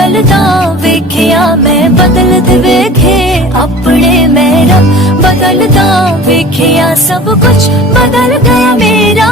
बदलदा वेखिया मैं बदलते वेखे अपने मेरा बदलदा वेखिया सब कुछ बदल गया मेरा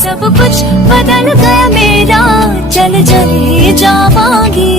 सब कुछ बदल गया मेरा चल चली जावांगी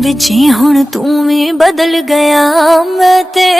वे जे हुण तू भी बदल गया मैं ते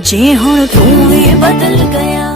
जे हुण तू भी बदल गया।